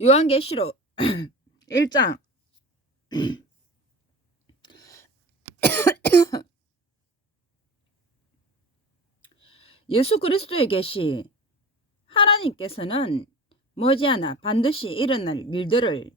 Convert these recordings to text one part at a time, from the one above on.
요한계시록 1장 예수 그리스도의 계시. 하나님께서는 머지않아 반드시 일어날 일들을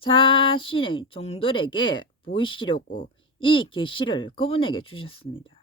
자신의 종들에게 보이시려고 이 계시를 그분에게 주셨습니다.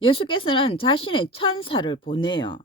예수께서는 자신의 천사를 보내어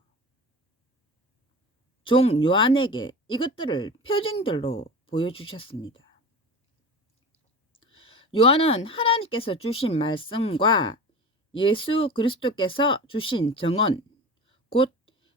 종 요한에게 이것들을 표징들로 보여주셨습니다. 요한은 하나님께서 주신 말씀과 예수 그리스도께서 주신 정언, 곧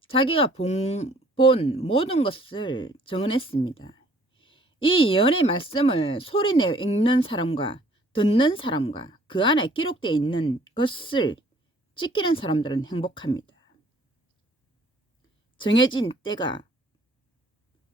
자기가 본 모든 것을 정언했습니다. 이 예언의 말씀을 소리내어 읽는 사람과 듣는 사람과 그 안에 기록되어 있는 것을 지키는 사람들은 행복합니다. 정해진 때가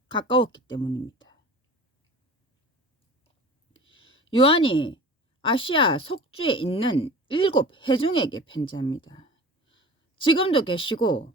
가까웠기 때문입니다. 요한이 아시아 속주에 있는 7 회중에게 편지합니다. 지금도 계시고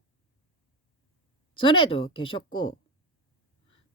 전에도 계셨고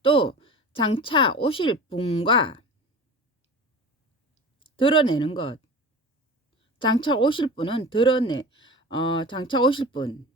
또 장차 오실 분과 드러내는 것, 장차 오실 분은 장차 오실 분,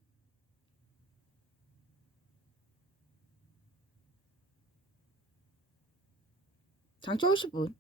장차 오실 분,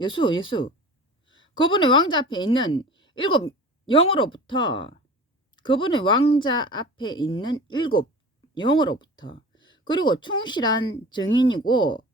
예수 그분의 왕자 앞에 있는 7 영으로부터, 그분의 왕자 앞에 있는 7 영으로부터, 그리고 충실한 증인이고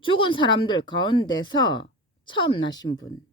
죽은 사람들 가운데서 처음 나신 분,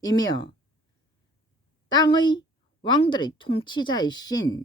이며 땅의 왕들의 통치자이신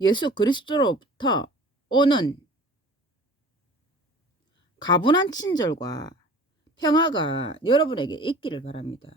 예수 그리스도로부터 오는 가분한 친절과 평화가 여러분에게 있기를 바랍니다.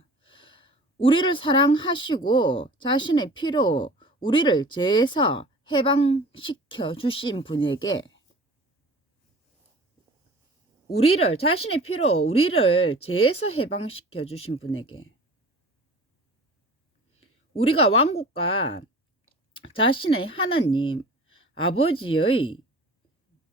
우리를 사랑하시고 자신의 피로 우리를 죄에서 해방시켜 주신 분에게, 자신의 피로 우리를 죄에서 해방시켜 주신 분에게, 우리가 왕국과 자신의 하나님 아버지의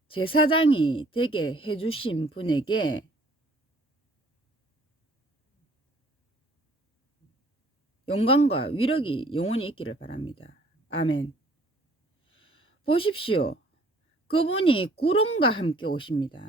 제사장이 되게 해주신 분에게 영광과 위력이 영원히 있기를 바랍니다. 아멘. 보십시오. 그분이 구름과 함께 오십니다.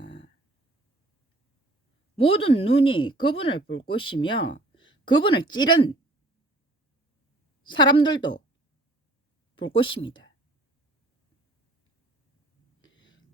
모든 눈이 그분을 볼 것이며 그분을 찌른 사람들도 볼 것입니다.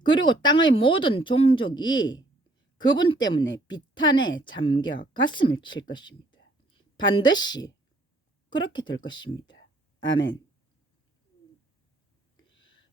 그리고 땅의 모든 종족이 그분 때문에 비탄에 잠겨 가슴을 칠 것입니다. 반드시 그렇게 될 것입니다. 아멘.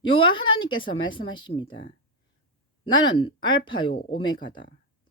여호와 하나님께서 말씀하십니다. 나는 알파요 오메가다.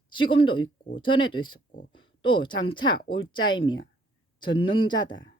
지금도 있고 전에도 있었고 또 장차 올 자이며 전능자다.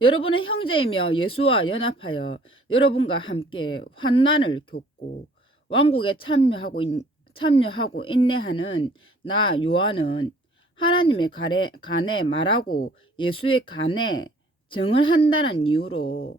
여러분의 형제이며 예수와 연합하여 여러분과 함께 환난을 겪고 왕국에 참여하고 인내하는 나 요한은 하나님의 간에 말하고 예수의 간에 정을 한다는 이유로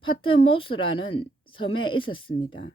파트모스라는 섬에 있었습니다.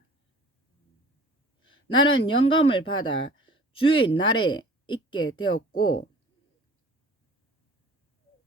나는 영감을 받아 주의 날에 있게 되었고,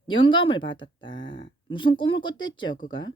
영감을 받았다. 무슨 꿈을 꿨댔죠 그가?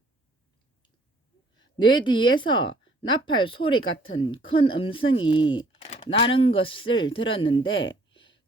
내 뒤에서 나팔 소리 같은 큰 음성이 나는 것을 들었는데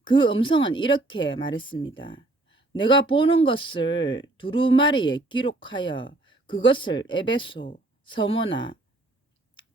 그 음성은 이렇게 말했습니다. 내가 보는 것을 두루마리에 기록하여 그것을 에베소, 서모나,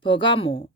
버가모,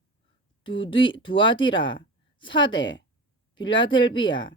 두아디라, 사데, 빌라델비아,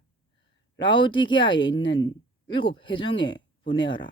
라오디게아에 있는 7 회중에 보내어라.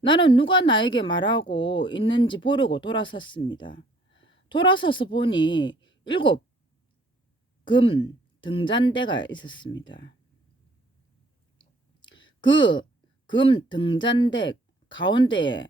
나는 누가 나에게 말하고 있는지 보려고 돌아섰습니다. 돌아서서 보니 7 금 등잔대가 있었습니다. 그 금 등잔대 가운데에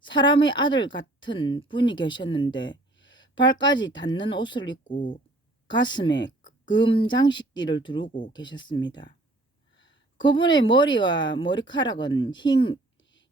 사람의 아들 같은 분이 계셨는데 발까지 닿는 옷을 입고 가슴에 금 장식띠를 두르고 계셨습니다. 그분의 머리와 머리카락은 흰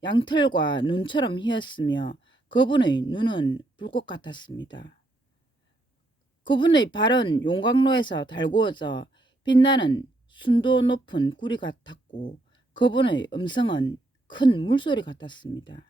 양털과 눈처럼 희었으며 그분의 눈은 불꽃 같았습니다. 그분의 발은 용광로에서 달구어져 빛나는 순도 높은 구리 같았고 그분의 음성은 큰 물소리 같았습니다.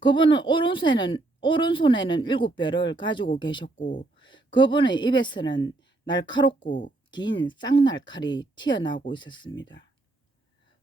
그분은 오른손에는 7벼를 가지고 계셨고 그분의 입에서는 날카롭고 긴 쌍날칼이 튀어나오고 있었습니다.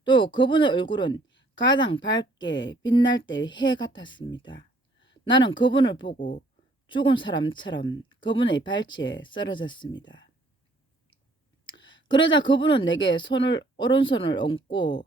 또 그분의 얼굴은 가장 밝게 빛날 때의 해 같았습니다. 나는 그분을 보고 죽은 사람처럼 그분의 발치에 쓰러졌습니다. 그러자 그분은 내게 오른손을 얹고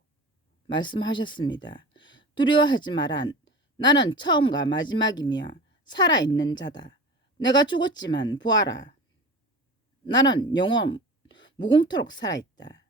말씀하셨습니다. 두려워하지 마라. 나는 처음과 마지막이며 살아있는 자다. 내가 죽었지만 보아라. 나는 영원 무궁토록 살아있다.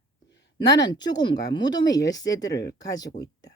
나는 죽음과 무덤의 열쇠들을 가지고 있다.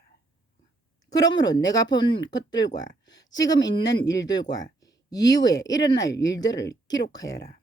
그러므로 내가 본 것들과 지금 있는 일들과 이후에 일어날 일들을 기록하여라.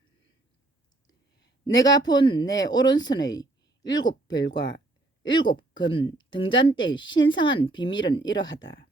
내가 본 내 오른손의 7별과 7금 등잔대의 신성한 비밀은 이러하다.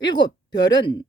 7별은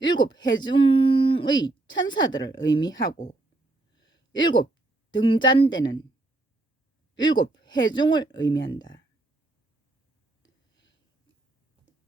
7회중의 천사들을 의미하고 7등잔대는 7회중을 의미한다.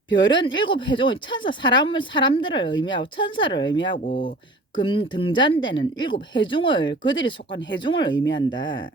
별은 7회중의 사람들을 의미하고 천사를 의미하고 등잔대는 7회중을 그들이 속한 회중을 의미한다.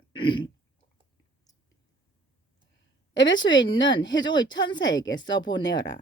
에베소에 있는 회중의 천사에게 써보내어라.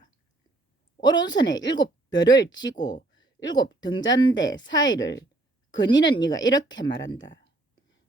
오른손에 7별을 쥐고 7등잔대 사이를 거니는 이가 이렇게 말한다.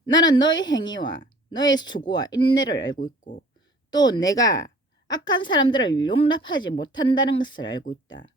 나는 너의 행위와 너의 수고와 인내를 알고 있고 또 내가 악한 사람들을 용납하지 못한다는 것을 알고 있다.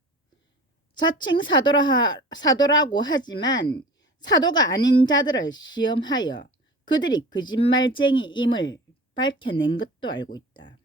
자칭 사도라고 하지만 사도가 아닌 자들을 시험하여 그들이 거짓말쟁이임을 밝혀낸 것도 알고 있다.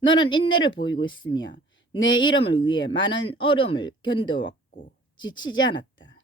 너는 인내를 보이고 있으며 내 이름을 위해 많은 어려움을 견뎌왔고 지치지 않았다.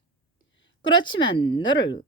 그렇지만 너를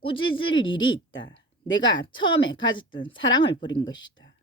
꾸짖을 일이 있다. 내가 처음에 가졌던 사랑을 버린 것이다.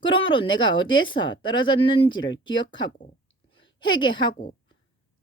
그러므로 내가 어디에서 떨어졌는지를 기억하고 회개하고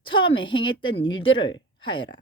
처음에 행했던 일들을 하여라.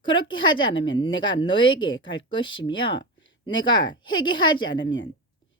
그렇게 하지 않으면 내가 너에게 갈 것이며 내가 회개하지 않으면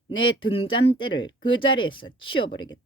내 등잔대를 그 자리에서 치워버리겠다.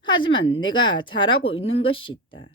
하지만 내가 잘하고 있는 것이 있다.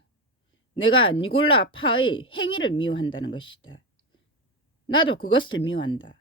내가 니골라 파의 행위를 미워한다는 것이다. 나도 그것을 미워한다.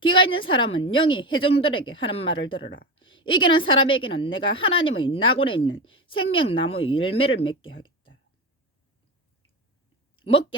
기가 있는 사람은 영이 회중들에게 하는 말을 들어라. 이기는 사람에게는 내가 하나님의 낙원에 있는 생명나무의 열매를 먹게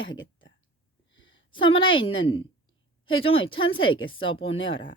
하겠다. 서문화에 있는 회중의 천사에게 써보내어라.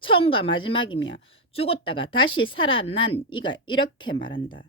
처음과 마지막이며 죽었다가 다시 살아난 이가 이렇게 말한다.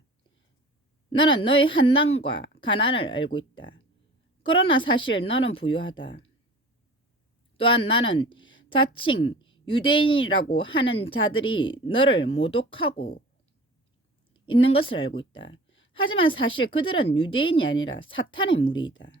너는 너의 한난과 가난을 알고 있다. 그러나 사실 너는 부유하다. 또한 나는 자칭 유대인이라고 하는 자들이 너를 모독하고 있는 것을 알고 있다. 하지만 사실 그들은 유대인이 아니라 사탄의 무리이다.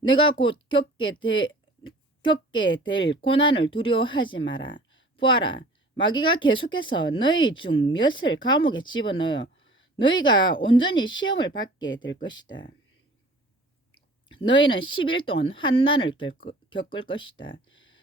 내가 곧 겪게 될 고난을 두려워하지 마라. 보아라, 마귀가 계속해서 너희 중 몇을 감옥에 집어넣어 너희가 온전히 시험을 받게 될 것이다. 너희는 10일 동안 환난을 겪을 것이다.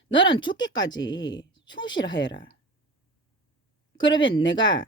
너는 죽기까지 충실하여라. 그러면 내가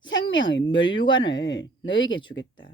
생명의 면류관을 너에게 주겠다.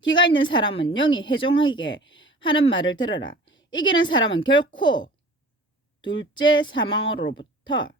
기가 있는 사람은 영이 회중하게 하는 말을 들어라. 이기는 사람은 결코 둘째 사망으로부터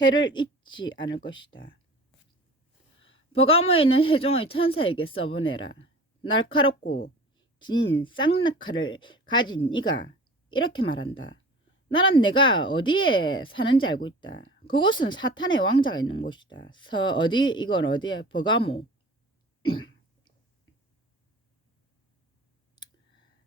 해를 입지 않을 것이다. 버가모에 있는 회중의 천사에게 써보내라. 날카롭고 긴 쌍낙칼을 가진 이가 이렇게 말한다. 나는 내가 어디에 사는지 알고 있다. 그곳은 사탄의 왕자가 있는 곳이다. 이건 어디야? 버가모.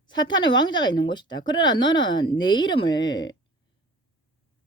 사탄의 왕자가 있는 곳이다. 그러나 너는 내 이름을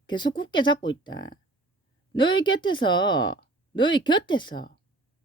계속 굳게 잡고 있다. 너희 곁에서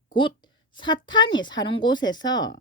곧 사탄이 사는 곳에서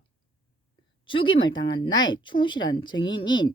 죽임을 당한 나의 충실한 증인인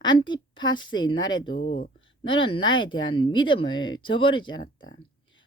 안티파스의 날에도 너는 나에 대한 믿음을 저버리지 않았다.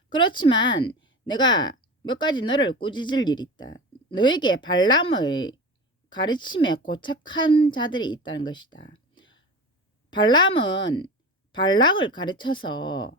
그렇지만 내가 몇 가지 너를 꾸짖을 일이 있다. 너에게 발람의 가르침에 고착한 자들이 있다는 것이다. 발람은 발락을 가르쳐서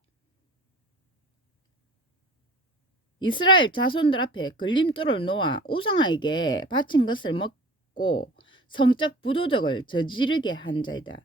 이스라엘 자손들 앞에 걸림돌을 놓아 우상에게 바친 것을 먹고 성적 부도덕을 저지르게 한 자이다.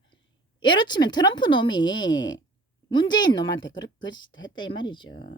예로 치면 트럼프 놈이 문재인 놈한테 그렇게 했다 이 말이죠.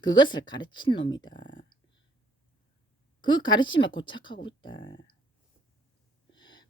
그것을 가르친 놈이다. 그 가르침에 고착하고 있다.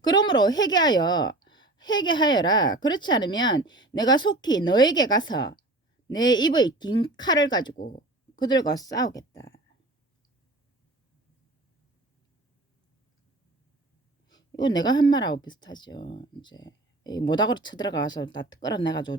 그러므로 회개하여라. 그렇지 않으면 내가 속히 너에게 가서 내 입의 긴 칼을 가지고 그들과 싸우겠다. 이거 내가 한 말하고 비슷하죠. 이제 모닥으로 쳐들어가서 다 끌어내가지고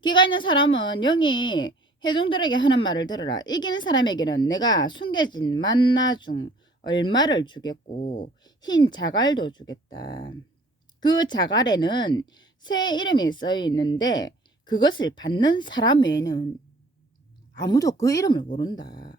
기가 있는 사람은 영이 회중들에게 하는 말을 들으라. 이기는 사람에게는 내가 숨겨진 만나 중 얼마를 주겠고 흰 자갈도 주겠다. 그 자갈에는 새 이름이 써 있는데 그것을 받는 사람 외에는 아무도 그 이름을 모른다.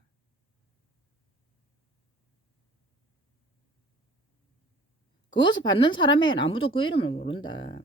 그것을 받는 사람 외에는 아무도 그 이름을 모른다.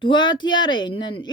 두아디아라에 있는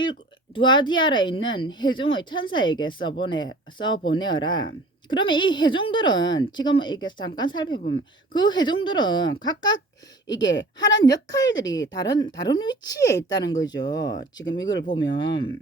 회중의 천사에게 써보내어라. 그러면 이 회중들은 지금 이게 잠깐 살펴보면 그 회중들은 각각 이게 하는 역할들이 다른 위치에 있다는 거죠. 지금 이걸 보면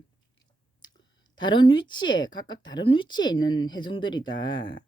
각각 다른 위치에 있는 회중들이다.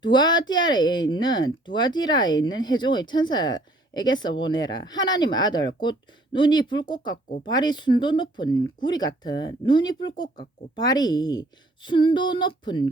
두아디라에 있는 회중의 천사에게 써보내라. 하나님 아들 곧 눈이 불꽃 같고 발이 순도 높은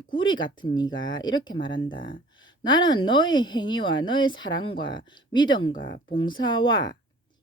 구리 같은 이가 이렇게 말한다. 나는 너의 행위와 너의 사랑과 믿음과 봉사와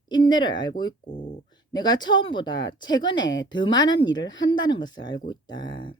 인내를 알고 있고 내가 처음보다 최근에 더 많은 일을 한다는 것을 알고 있다.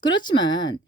그렇지만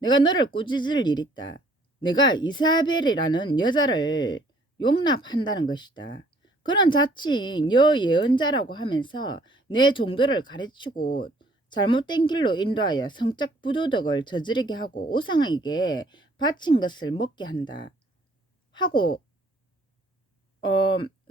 내가 너를 꾸짖을 일이 있다. 내가 이사벨이라는 여자를 용납한다는 것이다. 그는 자칭 여예언자라고 하면서 내 종들을 가르치고 잘못된 길로 인도하여 성적 부도덕을 저지르게 하고 우상에게 바친 것을 먹게 한다.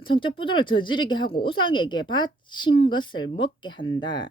성적 부도를 저지르게 하고 우상에게 바친 것을 먹게 한다.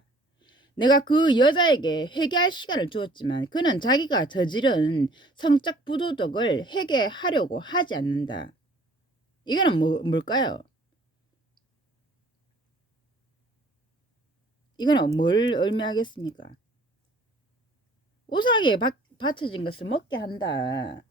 내가 그 여자에게 회개할 시간을 주었지만 그는 자기가 저지른 성적 부도덕을 회개하려고 하지 않는다. 이거는 뭘까요? 이거는 뭘 의미하겠습니까? 우상에게 바쳐진 것을 먹게 한다.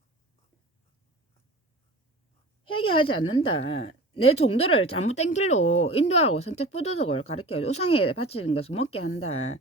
회개하지 않는다. 내 종들을 잘못된 길로 인도하고 성적 부도덕을 가르쳐 우상에 바치는 것을 먹게 한다.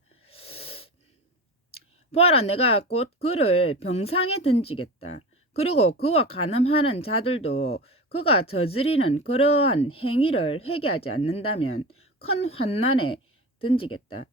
보아라, 내가 곧 그를 병상에 던지겠다. 그리고 그와 간음하는 자들도 그가 저지르는 그러한 행위를 회개하지 않는다면 큰 환난에 던지겠다.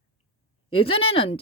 예전에는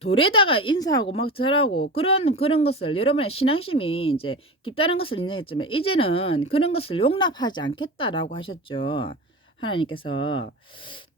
돌에다가 인사하고 막 절하고 그런 것을 여러분의 신앙심이 이제 깊다는 것을 인정했지만 이제는 그런 것을 용납하지 않겠다라고 하셨죠. 하나님께서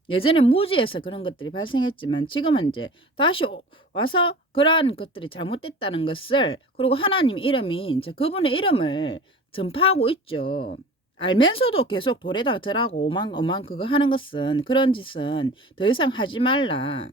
예전에 무지에서 그런 것들이 발생했지만 지금은 이제 다시 와서 그러한 것들이 잘못됐다는 것을 그리고 하나님 이름이 이제 그분의 이름을 전파하고 있죠. 알면서도 계속 돌에다가 절하고 오만 그거 하는 것은 그런 짓은 더 이상 하지 말라.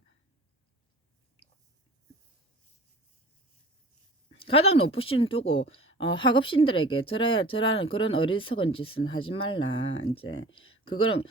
가장 높으신 두고 하급신들에게 절하는 그런 어리석은 짓은 하지 말라. 이제 그거는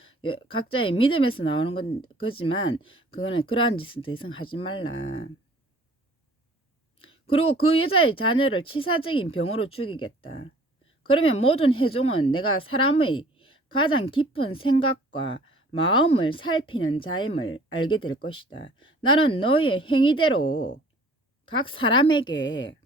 각자의 믿음에서 나오는 거지만 그거는 그러한 짓은 더 이상 하지 말라. 그리고 그 여자의 자녀를 치사적인 병으로 죽이겠다. 그러면 모든 회중은 내가 사람의 가장 깊은 생각과 마음을 살피는 자임을 알게 될 것이다. 나는 너의 행위대로 각 사람에게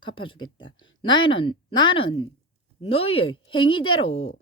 갚아주겠다. 나는 너의 행위대로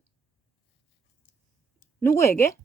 누구에게?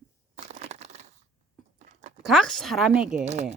각 사람에게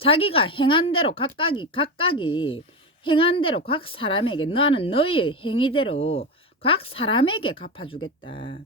자기가 행한 대로 각각이 행한 대로 각 사람에게 너는 너의 행위대로 각 사람에게 갚아주겠다.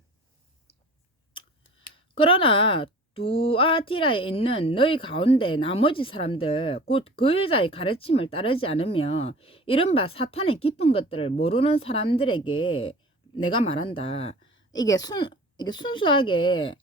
그러나 두아티라에 있는 너희 가운데 나머지 사람들 곧 그 여자의 가르침을 따르지 않으며 이른바 사탄의 깊은 것들을 모르는 사람들에게 내가 말한다. 이게 순수하게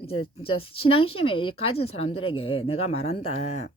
이제 진짜 신앙심을 가진 사람들에게 내가 말한다.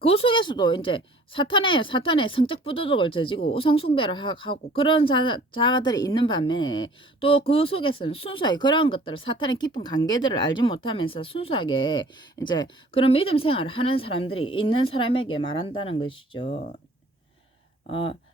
그 속에서도 이제 사탄의 성적 부도덕을 저지고 우상숭배를 하고 그런 자들이 있는 반면에 또 그 속에서는 순수하게 그러한 것들을 사탄의 깊은 관계들을 알지 못하면서 순수하게 이제 그런 믿음 생활을 하는 사람들이 있는 사람에게 말한다는 것이죠.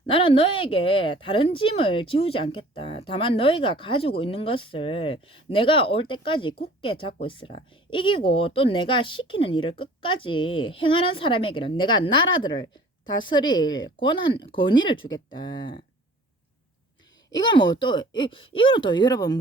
나는 너에게 다른 짐을 지우지 않겠다. 다만 너희가 가지고 있는 것을 내가 올 때까지 굳게 잡고 있으라. 이기고 또 내가 시키는 일을 끝까지 행하는 사람에게는 내가 나라들을 다스릴 권위를 주겠다. 이건 뭐 또 이거는 또 여러분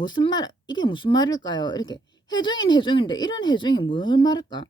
이게 무슨 말일까요? 이렇게 해중인데 이런 해중이 무슨 말일까?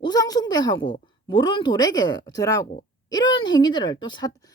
우상숭배하고 모르는 돌에게 절하고 이런 행위들을 또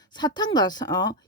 사탄과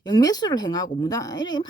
영매수를 행하고 무당 이런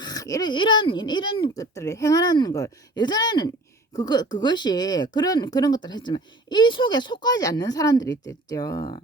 것들을 행하는 걸 예전에는 그것이 그런 것들을 했지만 이 속에 속하지 않는 사람들이 있죠.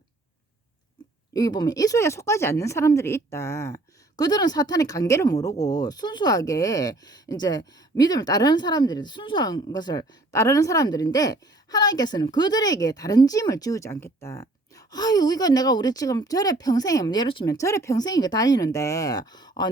여기 보면 이 속에 속하지 않는 사람들이 있다. 그들은 사탄의 관계를 모르고 순수하게 이제 믿음을 따르는 사람들이 순수한 것을 따르는 사람들인데 하나님께서는 그들에게 다른 짐을 지우지 않겠다. 아유, 이거 우리 지금 절에 평생에 예를 들면 절에 평생이 다니는데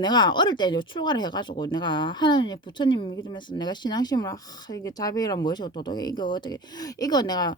내가 어릴 때 출가를 해가지고 내가 하나님 부처님 믿으면서 내가 신앙심을 이게 자비랑 무엇이고 도덕이 이거 어떻게 이거 내가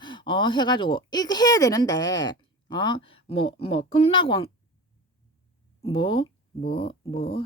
해가지고 이거 해야 되는데 극락왕 뭐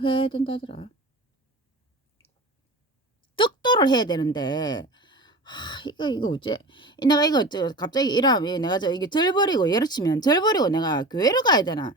해야 된다더라. 득도를 해야 되는데 이거 어째 내가 이거 갑자기 이러면 내가 이게 절 버리고 예를 치면 절 버리고 내가 교회를 가야 되나?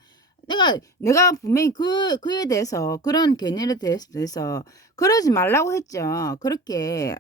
내가 분명히 그에 대해서 그런 개념에 대해서 그러지 말라고 했죠. 그렇게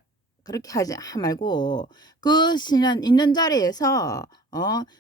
하지 말고 그 신앙 있는 자리에서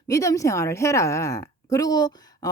믿음 생활을 해라. 그리고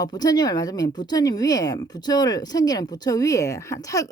부처님을 맞으면 부처님 위에 부처를 섬기는 부처 위에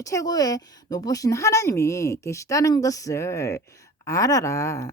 최고의 높으신 하나님이 계시다는 것을 알아라.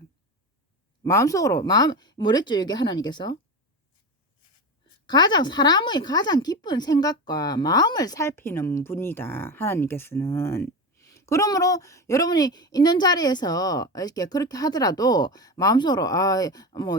마음속으로 뭐랬죠 여기 하나님께서? 사람의 가장 깊은 생각과 마음을 살피는 분이다. 하나님께서는. 그러므로 여러분이 있는 자리에서 이렇게 그렇게 하더라도 마음속으로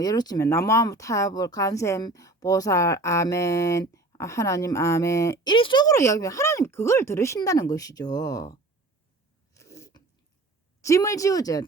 예를 들면 나무아무 타불 간셈 보살 아멘 하나님 아멘 이 속으로 이야기하면 하나님 그걸 들으신다는 것이죠.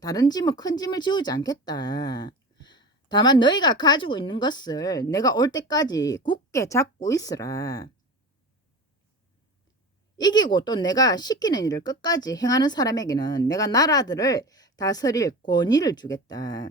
다른 짐을 큰 짐을 지우지 않겠다. 다만 너희가 가지고 있는 것을 내가 올 때까지 굳게 잡고 있으라. 이기고 또 내가 시키는 일을 끝까지 행하는 사람에게는 내가 나라들을 다스릴 권위를 주겠다.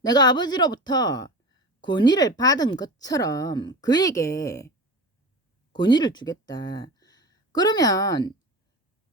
내가 아버지로부터 권위를 받은 것처럼 그에게 권위를 주겠다. 그러면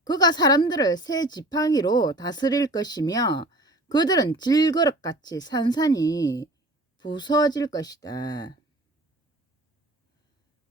그가 사람들을 새 지팡이로 다스릴 것이며 그들은 질그릇같이 산산이 부서질 것이다.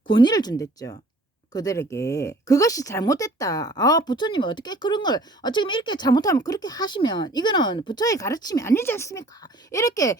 권위를 준댔죠. 그들에게. 그것이 잘못됐다. 부처님이 어떻게 그런 걸 지금 이렇게 잘못하면 그렇게 하시면 이거는 부처의 가르침이 아니지 않습니까? 이렇게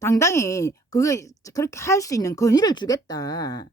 당당히 그렇게 할 수 있는 권위를 주겠다.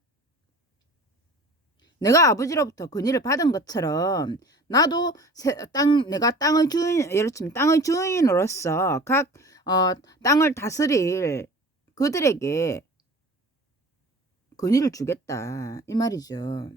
내가 아버지로부터 권위를 받은 것처럼 나도 내가 땅의 주인 예를 들면 땅의 주인으로서 각 땅을 다스릴 그들에게 권위를 주겠다 이 말이죠.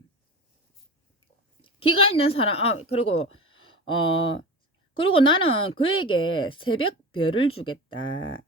기가 있는 사람 그리고 나는 그에게 새벽별을 주겠다.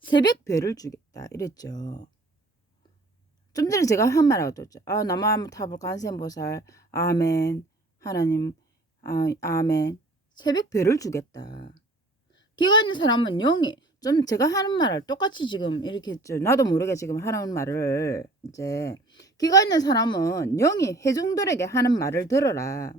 새벽별을 주겠다 이랬죠. 좀 전에 제가 한 말하고 또 나무아무 타불 관세음보살 아멘 하나님 아멘 새벽별을 주겠다. 기가 있는 사람은 영이 좀 제가 하는 말을 똑같이 지금 이렇게 했죠. 나도 모르게 지금 하는 말을 이제 기가 있는 사람은 영이 회중들에게 하는 말을 들어라.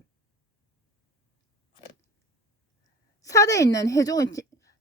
4대에 있는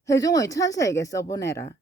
회중의 천사에게 써보내라.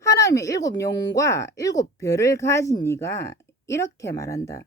하나님의 7 영과 7 별을 가진 이가 이렇게 말한다.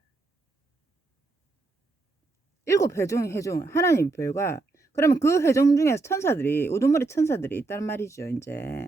7 회중 하나님 별과, 그러면 그 회중 중에서 천사들이, 우두머리 천사들이 있단 말이죠. 이제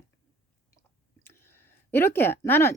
이렇게 나는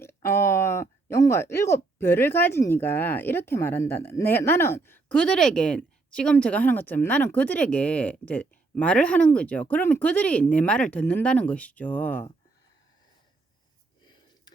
영과 7 별을 가진 이가 이렇게 말한다. 나는 그들에게, 지금 제가 하는 것처럼 나는 그들에게 이제 말을 하는 거죠. 그러면 그들이 내 말을 듣는다는 것이죠.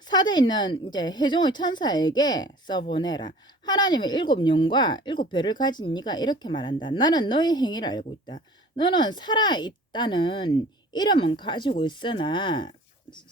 4대에 있는 이제 회중의 천사에게 써보내라. 하나님의 7 영과 7 별을 가진 네가 이렇게 말한다. 나는 너의 행위를 알고 있다. 너는 살아있다는 이름은 가지고 있으나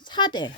4대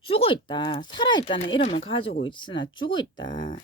죽어있다. 살아있다는 이름을 가지고 있으나 죽어있다.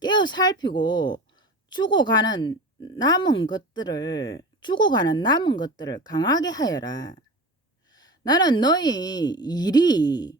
깨어 살피고 죽어가는 남은 것들을 강하게 하여라. 나는 너희 일이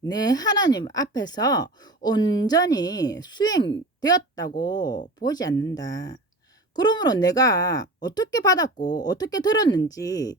내 하나님 앞에서 온전히 수행되었다고 보지 않는다. 그러므로 내가 어떻게 받았고 어떻게 들었는지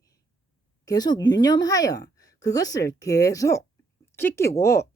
계속 유념하여 그것을 계속 지키고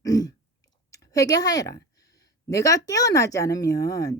회개하여라. 내가 깨어나지 않으면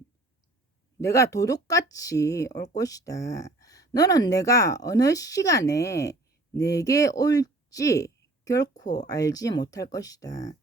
내가 도둑같이 올 것이다. 너는 내가 어느 시간에 내게 올지 결코 알지 못할 것이다.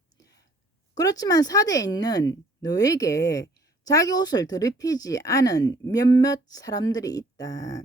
그렇지만 4대에 있는 너에게 자기 옷을 더럽히지 않은 몇몇 사람들이 있다.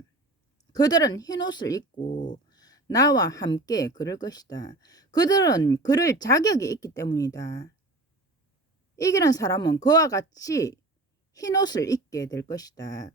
그들은 흰 옷을 입고 나와 함께 걸을 것이다. 그들은 그럴 자격이 있기 때문이다. 이기는 사람은 그와 같이 흰 옷을 입게 될 것이다.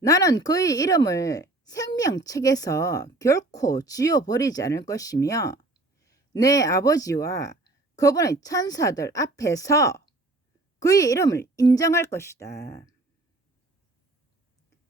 나는 그의 이름을 생명책에서 결코 지워버리지 않을 것이며 내 아버지와 그분의 천사들 앞에서 그의 이름을 인정할 것이다.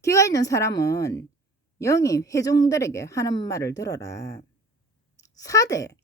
귀가 있는 사람은 영이 회중들에게 하는 말을 들어라. 4대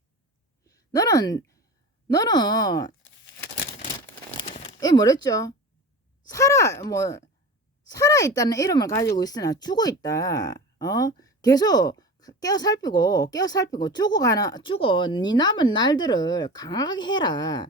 너는 이 뭐랬죠? 살아있다는 이름을 가지고 있으나 죽어있다. 계속 깨어 살피고 네 남은 날들을 강하게 해라.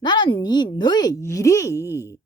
나는 너의 일이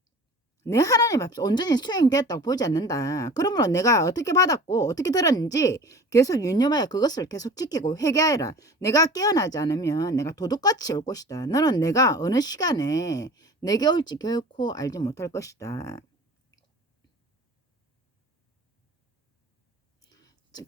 내 하나님 앞에서 온전히 수행됐다고 보지 않는다. 그러므로 내가 어떻게 받았고 어떻게 들었는지 계속 유념하여 그것을 계속 지키고 회개하여라. 내가 깨어나지 않으면 내가 도둑같이 올 것이다. 너는 내가 어느 시간에 내게 올지 결코 알지 못할 것이다.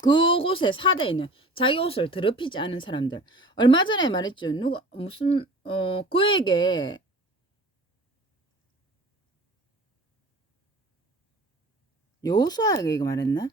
그곳에 4대에 있는 자기 옷을 더럽히지 않은 사람들. 얼마 전에 말했죠. 그에게 여호수아에게 이거 말했나?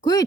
그의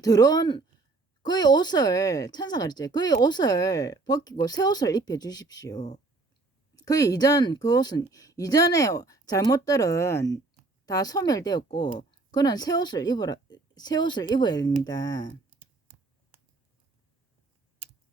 옷을, 천사가 그랬지. 그의 옷을 벗기고 새 옷을 입혀 주십시오. 그 옷은 이전의 잘못들은 다 소멸되었고 그는 새 옷을 입어야 됩니다.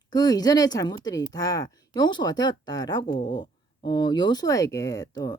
그 이전의 잘못들이 다 용서가 되었다라고 여호수아에게 또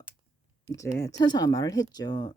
이제 천사가 말을 했죠.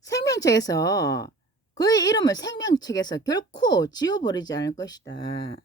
생명책에서 그의 이름을 생명책에서 결코 지워버리지 않을 것이다.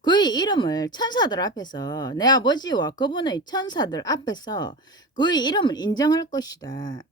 그의 이름을 천사들 앞에서 내 아버지와 그분의 천사들 앞에서 그의 이름을 인정할 것이다.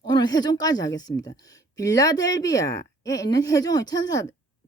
오늘 회중까지 하겠습니다. 빌라델비아에 있는 회중의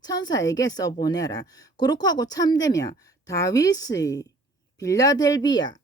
천사에게 써보내라. 거룩하고 참되며 다윗의 빌라델비아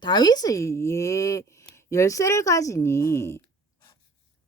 다윗의 열쇠를 가지니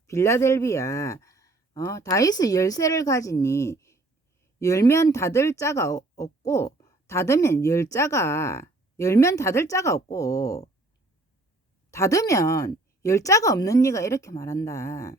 빌라델비아 다윗의 열쇠를 가지니 열면 닫을 자가 없고 열면 닫을 자가 없고 닫으면 열 자가 없는 네가 이렇게 말한다.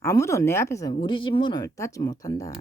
아무도 내 앞에서 우리 집 문을 닫지 못한다.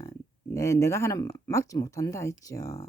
내가 하나 막지 못한다 했죠.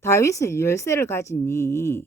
다윗의 열쇠를 가지니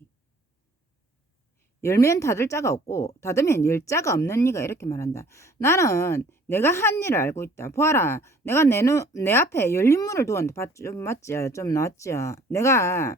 열면 닫을 자가 없고 닫으면 열 자가 없는 니가 이렇게 말한다. 나는 내가 한 일을 알고 있다. 보아라. 내가 내 앞에 열린 문을 두었는데 맞지? 좀 나왔죠? 내가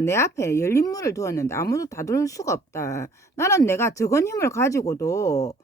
내 앞에 열린 문을 두었는데 아무도 닫을 수가 없다. 나는 내가 적은 힘을 가지고도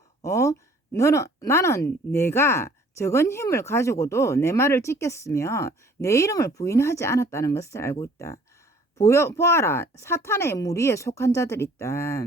나는 내가 적은 힘을 가지고도 내 말을 지켰으며 내 이름을 부인하지 않았다는 것을 알고 있다. 보아라. 사탄의 무리에 속한 자들이 있다.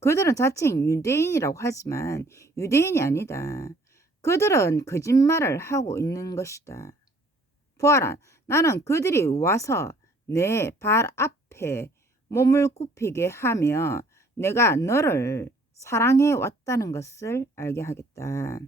그들은 자칭 유대인이라고 하지만 유대인이 아니다. 그들은 거짓말을 하고 있는 것이다. 보아라. 나는 그들이 와서 내 발 앞에 몸을 굽히게 하며 내가 너를 사랑해 왔다는 것을 알게 하겠다.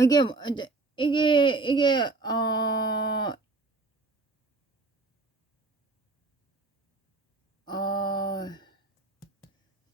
이게 이제 이게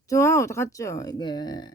저하고 같죠. 이게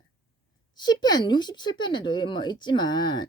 시편 67편에도 뭐 있지만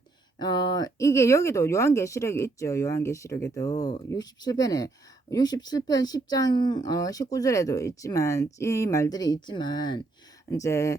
이게 여기도 요한계시록에 있죠. 요한계시록에도 67편에 67편 10장 19절에도 있지만 이 말들이 있지만 이제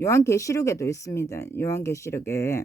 요한계시록에도 있습니다. 요한계시록에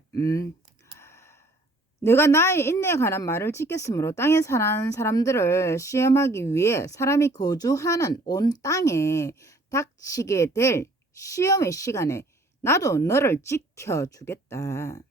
내가 나의 인내에 관한 말을 지켰으므로 땅에 사는 사람들을 시험하기 위해 사람이 거주하는 온 땅에 닥치게 될 시험의 시간에 나도 너를 지켜주겠다.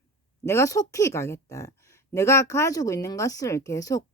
내가 속히 가겠다. 내가 가지고 있는 것을 계속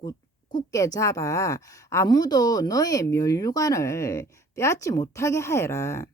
굳게 잡아 아무도 너의 면류관을 빼앗지 못하게 하여라.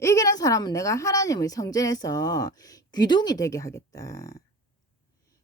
이기는 사람은 내가 하나님의 성전에서 귀둥이 되게 하겠다.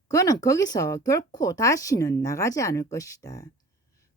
그는 거기서 결코 다시는 나가지 않을 것이다.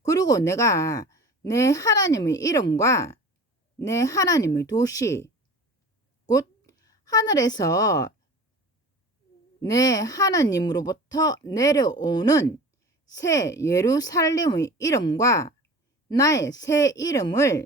그리고 내가 내 하나님의 이름과 내 하나님의 도시 곧 하늘에서 내 하나님으로부터 내려오는 새 예루살렘의 이름과 나의 새 이름을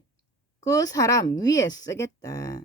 그 사람 위에 쓰겠다.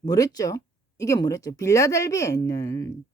뭐랬죠? 이게 뭐랬죠? 빌라델비아에 있는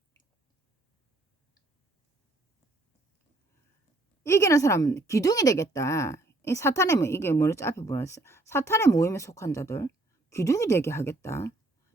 이기는 사람은 기둥이 되겠다. 이 사탄의 이게 뭐랬죠? 앞에 뭐랬어? 사탄의 모임에 속한 자들 기둥이 되게 하겠다.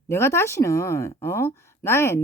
내가 다시는 나의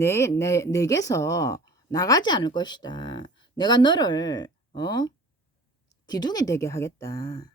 내게서 나가지 않을 것이다. 내가 너를 기둥이 되게 하겠다.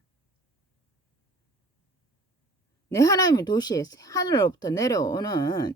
내 하나님의 도시에 하늘로부터 내려오는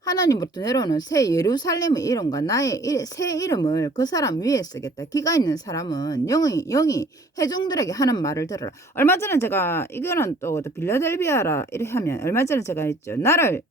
하나님부터 내려오는 새 예루살렘의 이름과 나의 새 이름을 그 사람 위에 쓰겠다. 기가 있는 사람은 영이 회중들에게 하는 말을 들어라. 얼마 전에 제가 이거는 또 빌라델비아라 이렇게 하면 얼마 전에 제가 했죠. 나를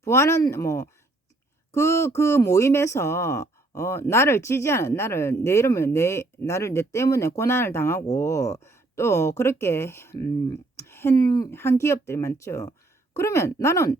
부하는 그 모임에서 나를 지지하는 내 이름을 나를 내 때문에 고난을 당하고 또 그렇게 한 기업들이 많죠. 그러면 나는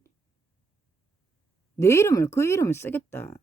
내 이름을 그 이름을 쓰겠다.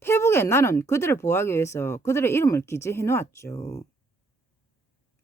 페북에 나는 그들을 보호하기 위해서 그들의 이름을 기재해 놓았죠.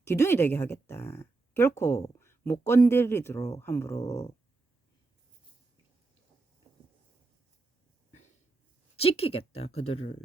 기둥이 되게 하겠다. 결코 못 건드리도록 함부로 지키겠다. 그들을.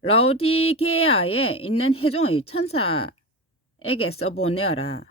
라오디게아에 있는 회중의 천사에게 써보내어라.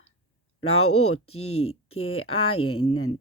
라오디게아에 있는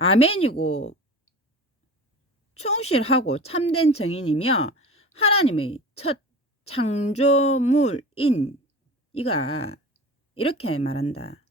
아멘이고 충실하고 참된 증인이며 하나님의 첫 창조물인 이가 이렇게 말한다.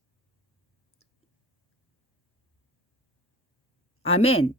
아멘.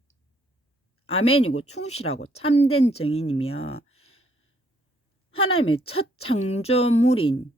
아멘이고 충실하고 참된 증인이며 하나님의 첫 창조물인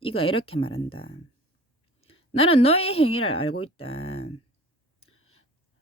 이가 이렇게 말한다. 나는 너의 행위를 알고 있다.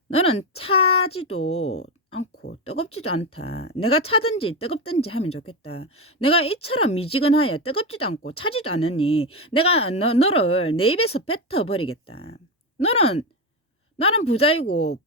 너는 차지도 않고 뜨겁지도 않다. 내가 차든지 뜨겁든지 하면 좋겠다. 내가 이처럼 미지근하여 뜨겁지도 않고 차지도 않으니 내가 너를 내 입에서 뱉어버리겠다. 나는 부자이고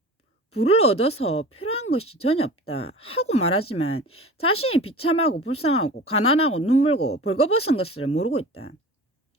부를 얻어서 필요한 것이 전혀 없다 하고 말하지만 자신이 비참하고 불쌍하고 가난하고 눈물고 벌거벗은 것을 모르고 있다.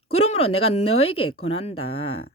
그러므로 내가 너에게 권한다.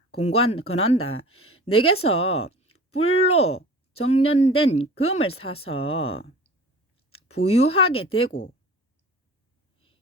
내게서 불로 정련된 금을 사서 부유하게 되고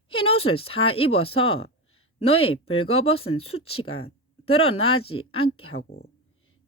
흰옷을 사 입어서 너의 벌거벗은 수치가 드러나지 않게 하고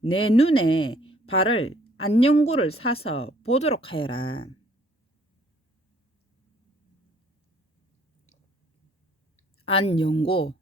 내 눈에 바를 안연고를 사서 보도록 하여라. 안연고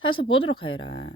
사서 보도록 하여라.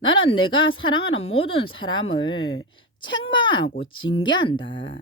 나는 내가 사랑하는 모든 사람을 책망하고 징계한다.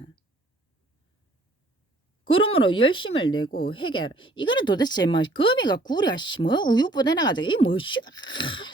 그러므로 열심을 내고 회개하라. 이거는 도대체 뭐 거미가 구리가 뭐 우유 뿌내놔가지고 이 뭐씨가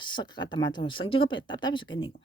썩 갖다 맞으면 성질급해 답답해 죽겠네 이거.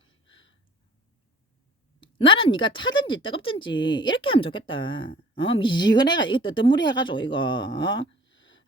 나는 네가 차든지 뜨겁든지 이렇게 하면 좋겠다. 미지근해가 이거 뜨뜻물이 해가지고 이거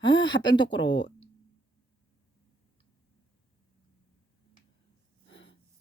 핫병독으로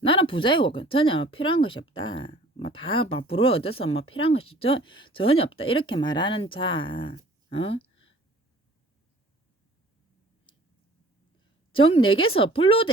나는 부자이고 전혀 필요한 것이 없다. 뭐 다 막 불을 얻어서 뭐 필요한 것이 전혀 없다. 이렇게 말하는 자, 내게서 불로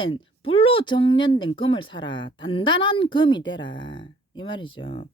정련된 금을 사라. 단단한 금이 되라. 이 말이죠.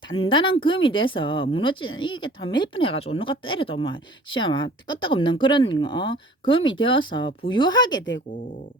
단단한 금이 돼서 무너지는 이게 다 매끈해가지고 누가 때려도 막 시험 끄떡없는 그런 금이 되어서 부유하게 되고.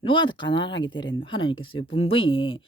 누가 더 가난하게 되랬노? 하나님께서요. 분명히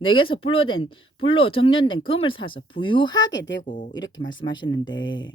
내게서 불로 정련된 금을 사서 부유하게 되고 이렇게 말씀하셨는데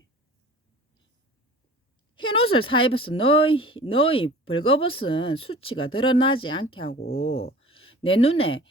흰옷을 사 입어서 너희 벌거벗은 수치가 드러나지 않게 하고 내 눈에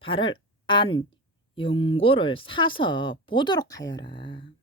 발을 안 연고를 사서 보도록 하여라.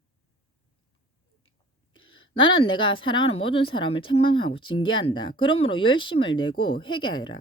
나는 내가 사랑하는 모든 사람을 책망하고 징계한다. 그러므로 열심을 내고 회개하여라.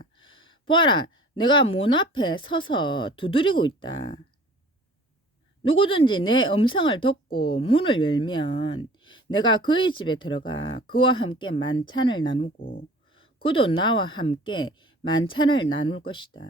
보아라, 내가 문 앞에 서서 두드리고 있다. 누구든지 내 음성을 듣고 문을 열면 내가 그의 집에 들어가 그와 함께 만찬을 나누고 그도 나와 함께 만찬을 나눌 것이다.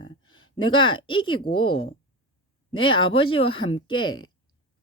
내가 이기고 내 아버지와 함께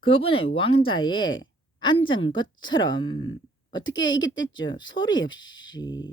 그분의 왕자에 앉은 것처럼 어떻게 이겼댔죠? 소리 없이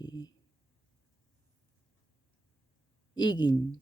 이긴.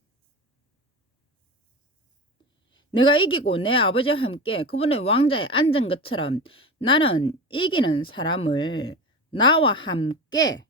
내가 이기고 내 아버지와 함께 그분의 왕자에 앉은 것처럼 나는 이기는 사람을 나와 함께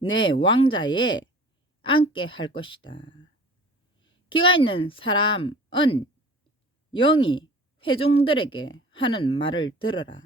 내 왕자에 앉게 할 것이다. 기가 있는 사람은 영이 회중들에게 하는 말을 들으라.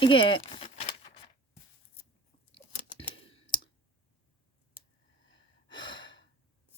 이게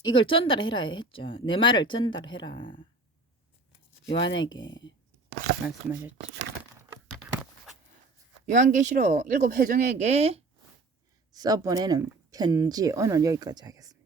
이걸 전달해라 했죠. 내 말을 전달해라. 요한에게 말씀하셨죠. 요한계시록 7 회중에게 써보내는 편지 오늘 여기까지 하겠습니다.